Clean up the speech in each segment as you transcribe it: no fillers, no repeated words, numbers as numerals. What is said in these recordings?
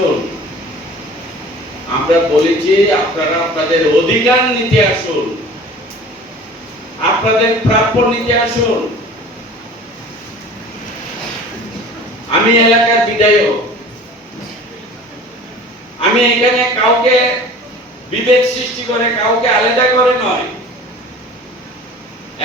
আসুন। আমরা বলেছি আপনারা আপনাদের অধিকার নিতে আসুন, আপনাদের প্রাপ্য নিতে আসুন। আমি এলাকার বিধায়ক, আমি এখানে কাউকে বিভেদ সৃষ্টি করে কাউকে আলাদা করে নয়,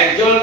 একজন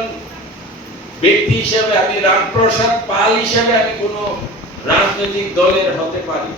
ব্যক্তি হিসেবে আমি রামপ্রসাদ পাল হিসেবে আমি কোন রাজনৈতিক দলের হতে পারি,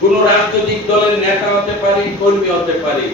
কোন রাজনৈতিক দলের নেতা হতে পারি, কর্মী হতে পারি,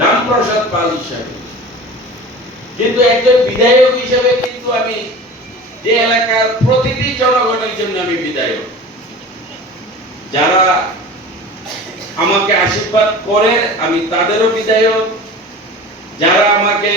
রামপ্রসাদ পাল হিসেবে। কিন্তু একজন বিধায়ক হিসেবে কিন্তু আমি যে এলাকার প্রতিটি জনগণের জন্য আমি বিধায়ক। যারা আমাকে আশীর্বাদ করে আমি তাদেরও বিধায়ক, যারা আমাকে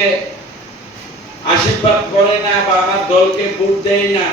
আশীর্বাদ করে না বা আমার দলকে ভোট দেয় না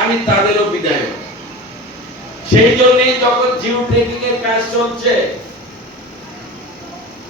আমি তাদেরও বিধায়ক। সেই জন্যই যখন জিও ট্রেকিং এর কাজ চলছে,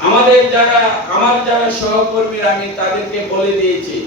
আমার যারা সহকর্মীরা আমি তাদেরকে বলে দিয়েছি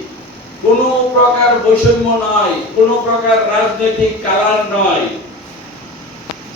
কোনো প্রকার বৈষম্য নয়, কোনো প্রকার রাজনৈতিক কালার নয়।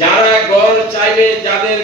যারা ঘর চাইবে, যাদের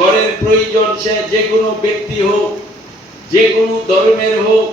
ঘরের প্রয়োজন, সে যে কোনো ব্যক্তি হোক, যে কোনো ধর্মের হোক,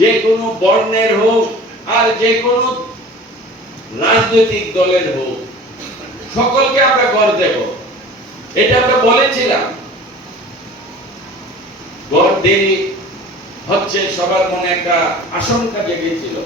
যে কোনো বর্ণের হোক, আর যে কোনো রাজনৈতিক দলের হোক, সকলকে আমরা ঘর দেব। এটা আমরা বলেছিলাম। ঘর দেরি হচ্ছে, সবার মনে একটা আশঙ্কা জেগেছিল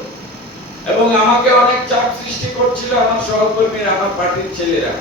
এবং আমাকে অনেক চাপ সৃষ্টি করছিল আমার সহকর্মীরা, আমার পার্টির ছেলেরা।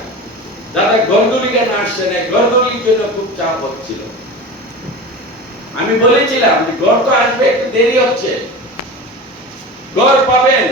দাদা ঘরগুলি কেন আসছে না, ঘরগুলির জন্য খুব চাপ হচ্ছিল। আমি বলেছিলাম ঘর তো আসবে, একটু দেরি হচ্ছে, ঘর পাবেন।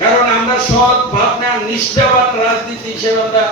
কারণ আমরা সৎ ভাবনা, নিষ্ঠাবান রাজনীতি হিসেবে আমরা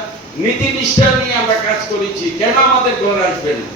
নীতি নিষ্ঠা নিয়ে আমরা কাজ করেছি। কেন আমাদের ঘর আসবে না?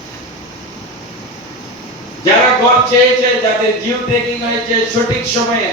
যারা ঘর চেয়েছে, যাদের জিও ট্রেকিং হয়েছে সঠিক সময়ে,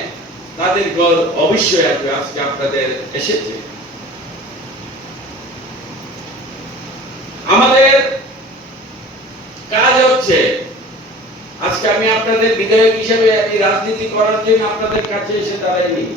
তাদের ঘর অবশ্যই আসবে। আজকে আপনাদের এসেছে। আমাদের কাজ হচ্ছে, আজকে আমি আপনাদের বিধায়ক হিসেবে আমি রাজনীতি করার জন্য আপনাদের কাছে এসে দাঁড়াইনি।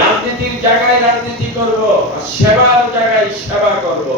রাজনীতির জায়গায় রাজনীতি করব, আর সেবার জায়গায় সেবা করব।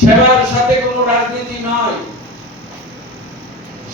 সেবার সাথে কোনো রাজনীতি নয়।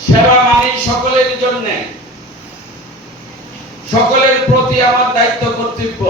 সেবা মানে সকলের জন্য, সকলের প্রতি আমার দায়িত্ব কর্তব্য,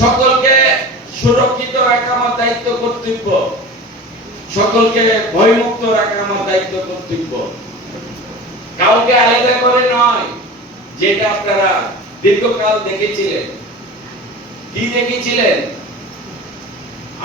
সকলকে সুরক্ষিত রাখা আমার দায়িত্ব কর্তব্য, সকলকে ভয়মুক্ত রাখা আমার দায়িত্ব কর্তব্য। কাউকে আলাদা করে নয়। যেটা আপনারা দীর্ঘকাল দেখেছিলেন, কি দেখেছিলেন,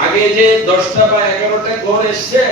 আগে যে 10টা বা 11টা ঘর এসছে,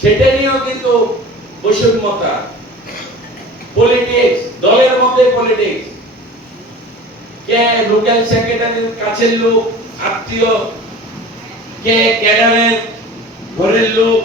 সেটা নিয়েও কিন্তু বৈষম্যতা, পলিটিক্স, দলের মধ্যে পলিটিক্স। কে লোকাল সেক্রেটারির কাছের লোক, আত্মীয়, কে ক্যাডারের ঘরের লোক,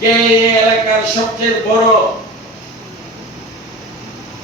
কে এলাকার সবচেয়ে বড়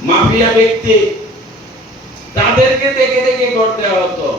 মাফিয়া ব্যক্তি, তাদেরকে দেখে দেখে ঘর দেওয়া হতো।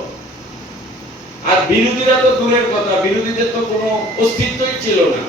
আর বিরোধীরা তো দূরের কথা, বিরোধীদের তো কোনো অস্তিত্বই ছিল না।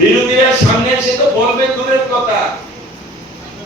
বিরোধীরা সামনে এসে তো বলবে দূরের কথা,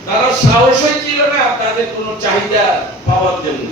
তারা সাহসই ছিল না তাদের কোনো চাহিদা পাওয়ার জন্য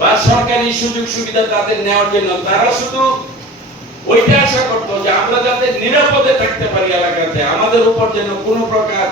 বা সরকারি সুযোগ সুবিধা তাদের নেওয়ার জন্য। তারা শুধু ওইটা আশা করতো যে আমরা যাতে নিরাপদে থাকতে পারি এলাকাতে, আমাদের উপর যেন কোনো প্রকার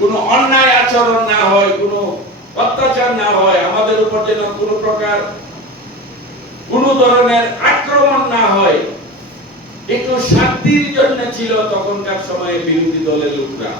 কোনো অন্যায় আচরণ না হয়, কোনো অত্যাচার না হয়, আমাদের উপর যেন কোনো প্রকার কোনো ধরনের আক্রমণ না হয়। একটু শান্তির জন্য ছিল তখনকার সময়ে বিরোধী দলের লোকরা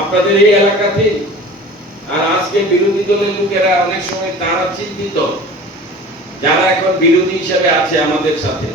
আপনাদের এই এলাকাতে। আর আজকে বিরোধী দলের লোকেরা অনেক সময় তারা চিন্তিত, যারা এখন বিরোধী হিসেবে আছে আমাদের সাথে,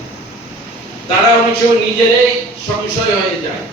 তারা অনেক সময় নিজেরাই সংশয় হয়ে যায়,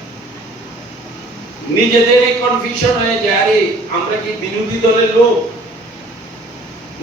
নিজেদেরই কনফিউশন হয়ে যায়, আরে আমরা কি বিরোধী দলের লোক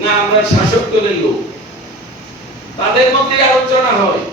না আমরা শাসক দলের লোক। তাদের মধ্যে আলোচনা হয়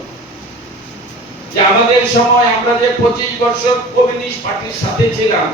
যে আমাদের সময় আমরা যে 25 বছর কমিউনিস্ট পার্টির সাথে ছিলাম,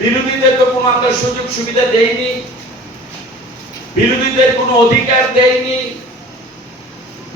বিরোধীদের তো কোনো আমরা সুযোগ সুবিধা দেইনি, বিরোধীদের কোনো অধিকার দেইনি,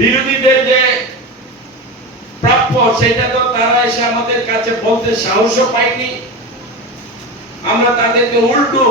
বিরোধীদের যে প্রাপ্য সেটা তো তারা এসে আমাদের কাছে বলতে সাহসও পায়নি। আমরা তাদেরকে উল্টো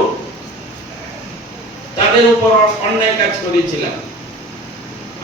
তাদের উপর অন্যায় কাজ করেছিলাম।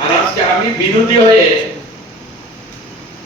আর আজকে আমি বিরোধী হয়ে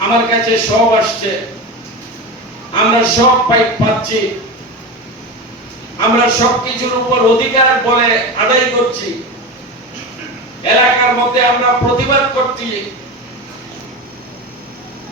আমার কাছে সব আসছে, আমরা সব পাচ্ছি, আমরা সবকিছুর উপর অধিকার বলে আদায় করছি, এলাকার মধ্যে আমরা প্রতিবাদ করছি।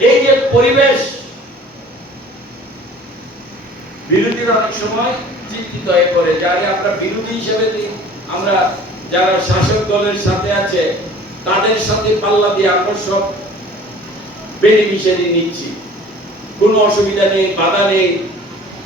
এই যে পরিবেশ, বিরোধীরা অনেক সময় চিন্তিত হয়ে পড়ে, যারা আমরা বিরোধী হিসেবে আমরা যারা শাসক দলের সাথে আছে তাদের সাথে পাল্লা দিয়ে আমরা সব বেনিফিশিয়ারি নিচ্ছি, কোনো অসুবিধা নেই, বাধা নেই।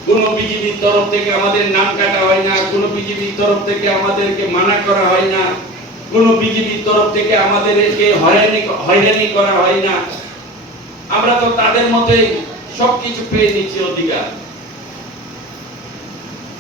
কোনো বিজেপির তরফ থেকে আমাদের নাম কাটা হয় না, কোনো বিজেপির তরফ থেকে আমাদেরকে মানা করা হয় না, কোনো বিজেপির তরফ থেকে আমাদেরকে হয়রানি করা হয় না। আমরা তো তাদের মতোই সবকিছু পেয়ে নিচ্ছি অধিকার।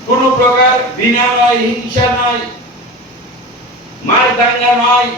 কোন প্রকার ঘৃণা নয়, হিংসা নয়, মার দাঙ্গা নয়,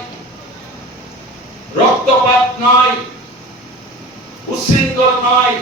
রক্তপাত নয়, উচ্ছৃঙ্খল নয়,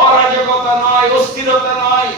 অরাজকতা নয়, অস্থিরতা নয়।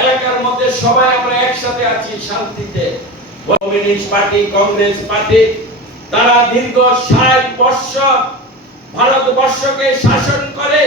এলাকার মধ্যে সবাই আমরা একসাথে আছি শান্তিতে। কমিউনিস্ট পার্টি, কংগ্রেস পার্টি তারা দীর্ঘ 60 বছর ভারতবর্ষকে শাসন করে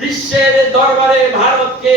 বিশ্বের দরবারে ভারতকে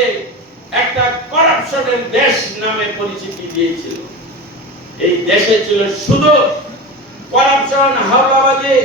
একটা করাপশনের দেশ নামে পরিচিতি দিয়েছিল। এই দেশে ছিল শুধু করাপশন, হাওলাবাজি,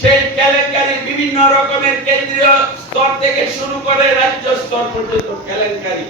সেই কেলেঙ্কারি, বিভিন্ন রকমের কেন্দ্রীয় স্তর থেকে শুরু করে রাজ্য স্তর পর্যন্ত কেলেঙ্কারি।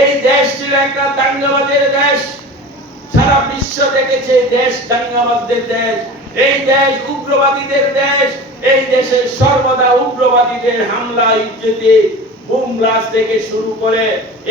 এই দেশ ছিল একটা দাঙ্গাবাজের দেশ। সারা বিশ্ব দেখেছে দেশ দাঙ্গাবাজদের দেশ, এই দেশ উগ্রবাদীদের দেশ। এই দেশে সর্বদা উগ্রবাদীদের হামলা, ইজ্জতে বুমরাজ থেকে শুরু করে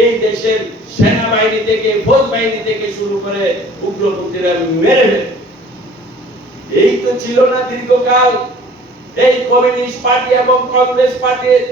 এই দেশের সেনাবাহিনী থেকে, ফৌজ বাহিনী থেকে শুরু করে উগ্রপন্থীরা মেরে। এই তো ছিল না দীর্ঘকাল এই কমিউনিস্ট পার্টি এবং কংগ্রেস পার্টির।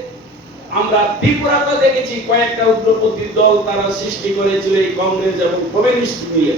আমরা ত্রিপুরাতে দেখেছি কয়েকটা উগ্রপন্থী দল তারা সৃষ্টি করেছিল এই কংগ্রেস এবং কমিউনিস্ট মিলে।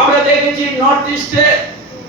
আমরা দেখেছি নর্থ ইস্টে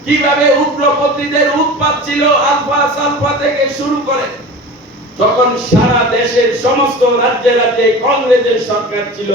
কিভাবে উগ্রপন্থীদের উৎপাত ছিল, আলফা সালফা থেকে শুরু করে। তখন সারা দেশের সমস্ত রাজ্যে রাজ্যে কংগ্রেসের সরকার ছিল,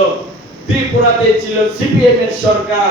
ত্রিপুরাতে ছিল সিপিএম এর সরকার।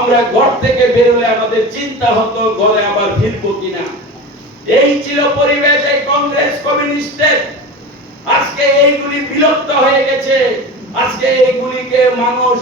আমরা ঘর থেকে বেরোলে আমাদের চিন্তা হতো ঘরে আবার ফিরবো কিনা। এই ছিল পরিবেশ এই কংগ্রেস কমিউনিস্টের। আজকে এইগুলি বিলুপ্ত হয়ে গেছে। আজকে এইগুলিকে মানুষ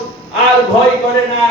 আর ভয় করে না।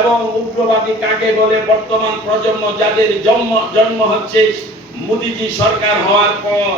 এবং উগ্রবাদী কাকে বলে বর্তমান প্রজন্ম যাদের জন্ম হচ্ছে মোদিজি সরকার হওয়ার পর,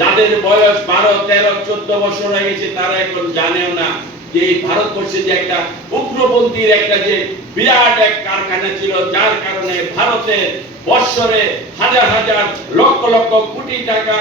যাদের বয়স 12, 13, 14 বছর হয়ে গেছে, তারা এখন জানেও না যে এই ভারতবর্ষে যে একটা উগ্রপন্থীর একটা যে বিরাট এক কারখানা ছিল, যার কারণে ভারতের বৎসরে হাজার হাজার লক্ষ লক্ষ কোটি টাকা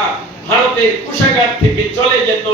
ভারতের কোষাগার থেকে চলে যেত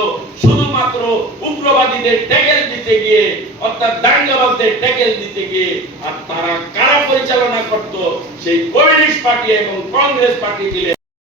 শুধুমাত্র উগ্রবাদীদের ট্যাকেল দিতে গিয়ে, অর্থাৎ দাঙ্গাবাজদের ট্যাকেল দিতে গিয়ে। আর তারা কারা পরিচালনা করত? সেই কমিউনিস্ট পার্টি এবং কংগ্রেস পার্টি মিলে।